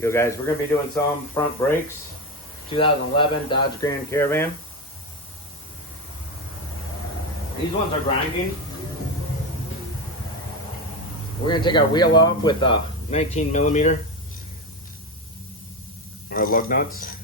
Yo guys, we're going to be doing some front brakes. 2011 Dodge Grand Caravan. These ones are grinding. We're going to take our wheel off with a 19 millimeter. Our lug nuts.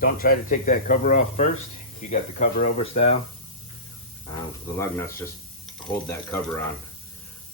Don't try to take that cover off first. If you got the cover over style, the lug nuts just hold that cover on.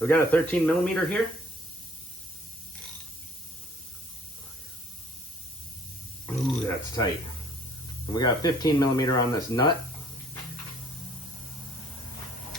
We got a 13 millimeter here. Ooh, that's tight. And we got 15 millimeter on this nut.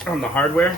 On the hardware.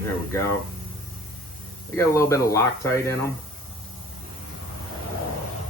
There we go. They got a little bit of Loctite in them.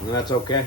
And that's okay.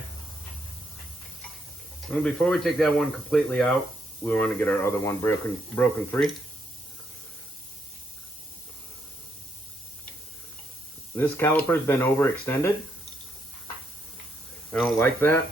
And before we take that one completely out, we want to get our other one broken free. This caliper's been overextended. I don't like that.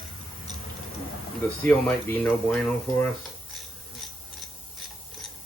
The seal might be no bueno for us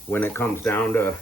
when it comes down to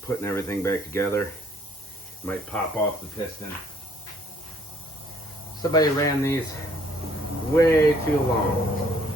putting everything back together. It might pop off the piston. Somebody ran these way too long.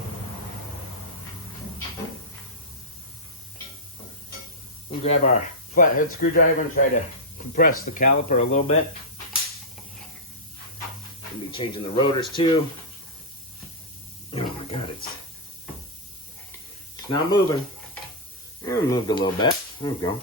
We'll grab our flathead screwdriver and try to compress the caliper a little bit. We'll be changing the rotors too. Oh my God, it's not moving. It moved a little bit. There we go.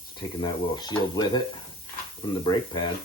It's taking that little shield with it from the brake pad.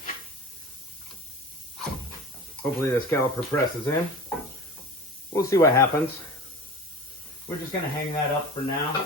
Hopefully this caliper presses in. We'll see what happens. We're just gonna hang that up for now.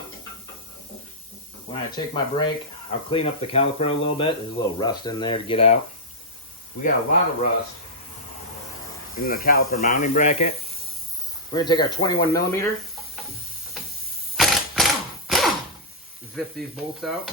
When I take my brake, I'll clean up the caliper a little bit. There's a little rust in there to get out. We got a lot of rust in the caliper mounting bracket. We're gonna take our 21 millimeter, zip these bolts out.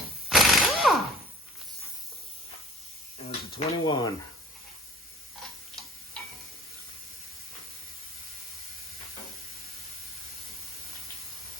And it's a 21.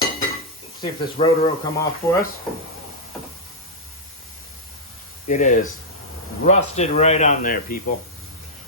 Let's see if this rotor will come off for us. It is rusted right on there, people.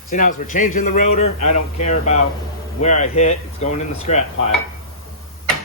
See, now as we're changing the rotor, I don't care about where I hit. It's going in the scrap pile. There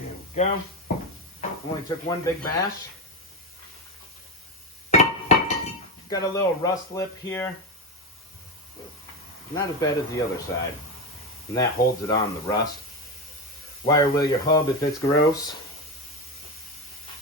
we go. Only took one big bash. Got a little rust lip here. Not as bad as the other side. And that holds it on, the rust. Wire wheel your hub if it's gross.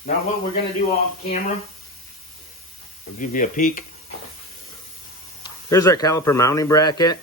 Now what we're going to do off camera, I'll give you a peek. Here's our caliper mounting bracket.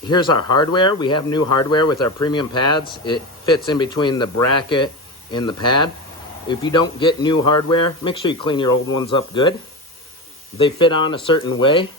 Here's our hardware. We have new hardware with our premium pads. It fits in between the bracket and the pad. If you don't get new hardware, make sure you clean your old ones up good. They fit on a certain way.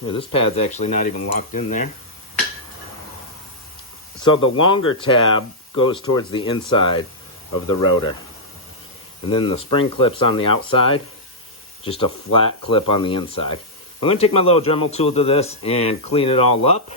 Here, this pad's actually not even locked in there. So the longer tab goes towards the inside of the rotor. And then the spring clip's on the outside. Just a flat clip on the inside. I'm going to take my little Dremel tool to this and clean it all up.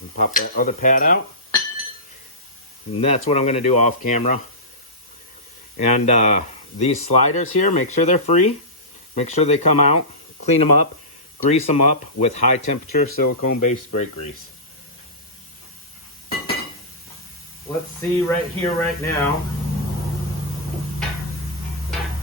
And pop that other pad out. And that's what I'm going to do off camera. And these sliders here, make sure they're free. Make sure they come out. Clean them up. Grease them up with high temperature silicone-based brake grease. Let's see right here, right now,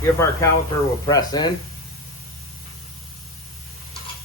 if our caliper will press in.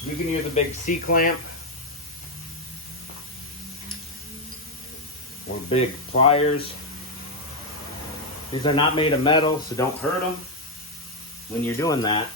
You can use a big C-clamp or big pliers. These are not made of metal, so don't hurt them when you're doing that.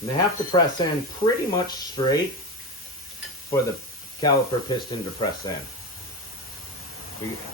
And they have to press in pretty much straight for the caliper piston to press in.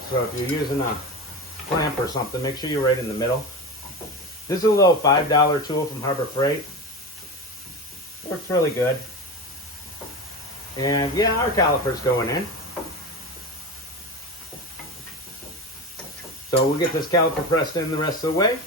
So if you're using a clamp or something, make sure you're right in the middle. This is a little $5 tool from Harbor Freight. Works really good. And yeah, our caliper's going in. So we'll get this caliper pressed in the rest of the way.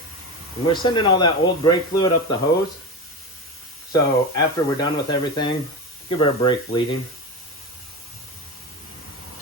And we're sending all that old brake fluid up the hose. So after we're done with everything, give her a brake bleeding.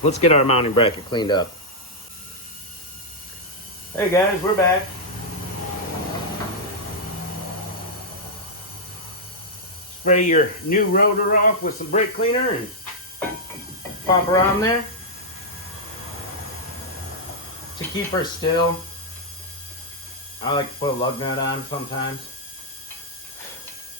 Let's get our mounting bracket cleaned up. Hey guys, we're back. Spray your new rotor off with some brake cleaner and pop her on there to keep her still. I like to put a lug nut on sometimes.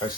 Our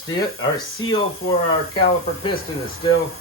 seal for our caliper piston is still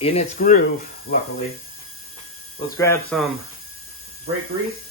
in its groove, luckily. Let's grab some brake grease.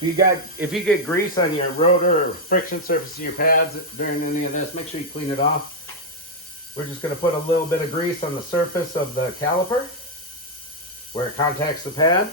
If you get grease on your rotor or friction surface of your pads during any of this, make sure you clean it off. We're just going to put a little bit of grease on the surface of the caliper where it contacts the pad,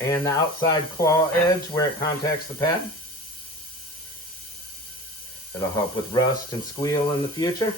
and the outside claw edge where it contacts the pad. It'll help with rust and squeal in the future.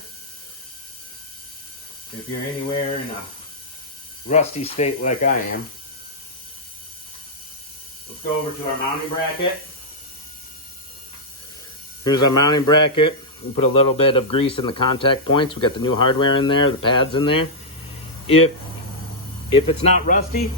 If you're anywhere in a rusty state like I am. Let's go over to our mounting bracket. Here's our mounting bracket. We put a little bit of grease in the contact points. We got the new hardware in there, the pads in there. If it's not rusty,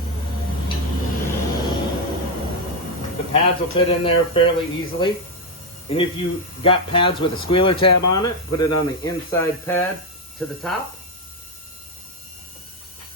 the pads will fit in there fairly easily. And if you got pads with a squealer tab on it, put it on the inside pad to the top.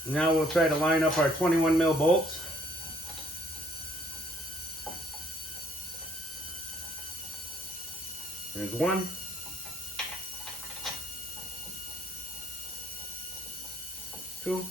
Now we'll try to line up our 21 mil bolts. There's one. Two.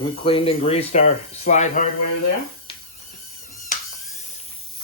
We cleaned and greased our slide hardware there.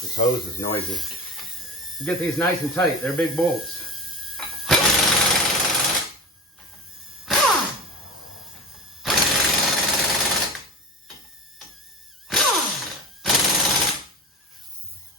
This hose is noisy. Get these nice and tight. They're big bolts.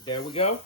There we go.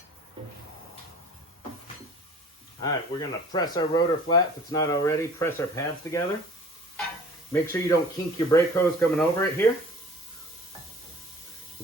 All right, we're gonna press our rotor flat if it's not already. Press our pads together. Make sure you don't kink your brake hose coming over it here.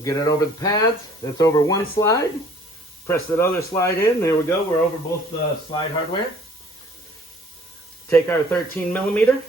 Get it over the pads. That's over one slide. Press that other slide in. There we go. We're over both the slide hardware. Take our 13 millimeter.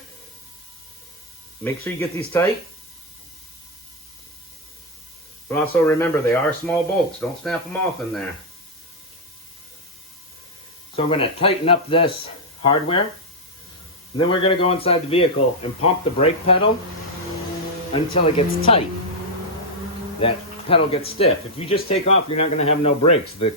Make sure you get these tight. But also remember, they are small bolts. Don't snap them off in there. So I'm going to tighten up this hardware. And then we're going to go inside the vehicle and pump the brake pedal until it gets tight. That pedal gets stiff. If you just take off, you're not going to have no brakes. The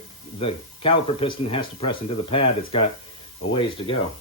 caliper piston has to press into the pad. It's got a ways to go.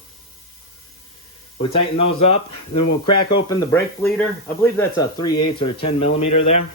We'll tighten those up. Then we'll crack open the brake bleeder. I believe that's a 3/8 or a 10 millimeter there.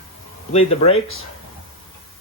Bleed the brakes.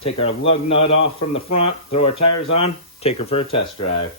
Take our lug nut off from the front. Throw our tires on. Take her for a test drive.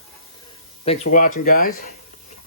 Thanks for watching, guys.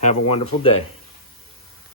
Have a wonderful day.